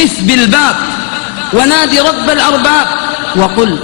قف بالباب ونادي رب الأرباب وقل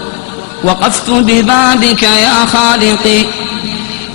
وقفت ببابك يا خالقي،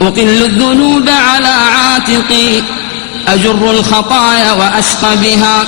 أقل الذنوب على عاتقي، أجر الخطايا وأشقى بها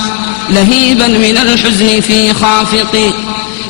لهيبا من الحزن في خافقي،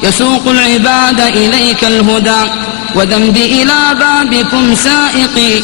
يسوق العباد إليك الهدى وذنبي إلى بابكم سائقي،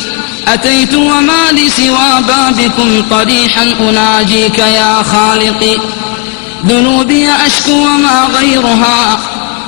أتيت وما لي سوى بابكم طريحا أناجيك يا خالقي، ذنوبي أشكو وما غيرها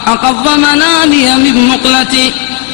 أقض منامي من مقلتي،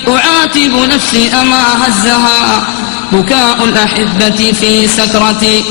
أعاتب نفسي أما هزها بكاء الأحبة في سكرتي،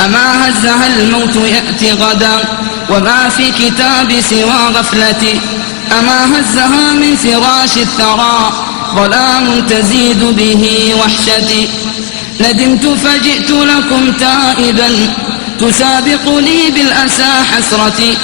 أما هزها الموت يأتي غدا وما في كتاب سوى غفلتي، أما هزها من فراش الثرى ظلام تزيد به وحشتي، ندمت فجئت لكم تائبا تسابقني بالأسى حسرتي،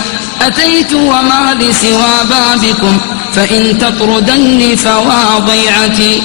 أتيت وما لي سوى بابكم فإن تطردني فوا ضيعتي،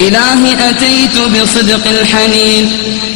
إلهي أتيت بصدق الحنين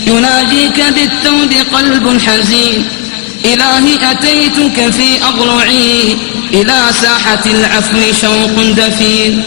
يناجيك بالتوب قلب حزين، إلهي أتيتك في أضلعي إلى ساحة العفو شوق دفين،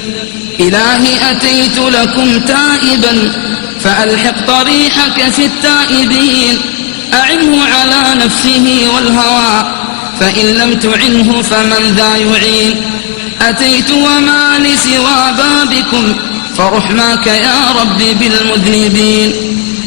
إلهي أتيت لكم تائبا فألحق طريحك في التائبين، أعنه على نفسه والهوى فإن لم تعنه فمن ذا يعين، أتيت وما لي سوى بابكم فرحماك يا ربي بالمذنبين،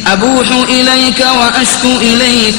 أبوح إليك وأشكو إليك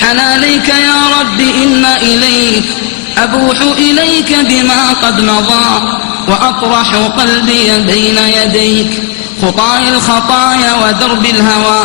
حنانيك يا رب إن إليك، أبوح إليك بما قد مضى وأطرح قلبي بين يديك، خطاي الخطايا ودرب الهوى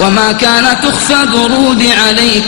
وما كان تخفى دروبي عليك،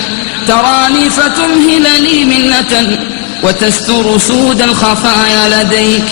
تراني فتمهلني منة وتستر سود الخفايا لديك،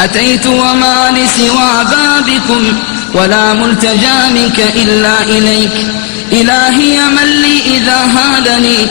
أتيت وما لي سوى بابكم ولا ملتجى منك إلا إليك، إلهي من لي إذا هادني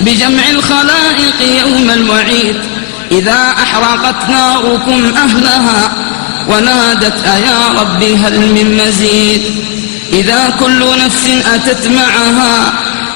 بجمع الخلائق يوم الوعيد، إذا أحرقت ناركم أهلها ونادت أيا ربي هل من مزيد، إذا كل نفس أتت معها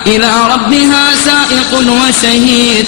إلى ربها سائق وشهيد،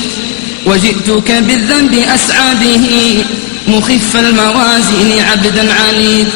وجئتك بالذنب أسعى به مخف الموازين عبدا عنيد،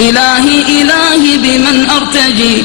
إلهي بمن أرتجي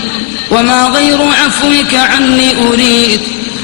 وما غير عفوك عني أريد،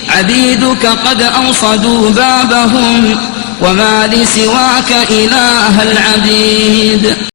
عبيدك قد أوصدوا بابهم وما لي سواك إله العبيد.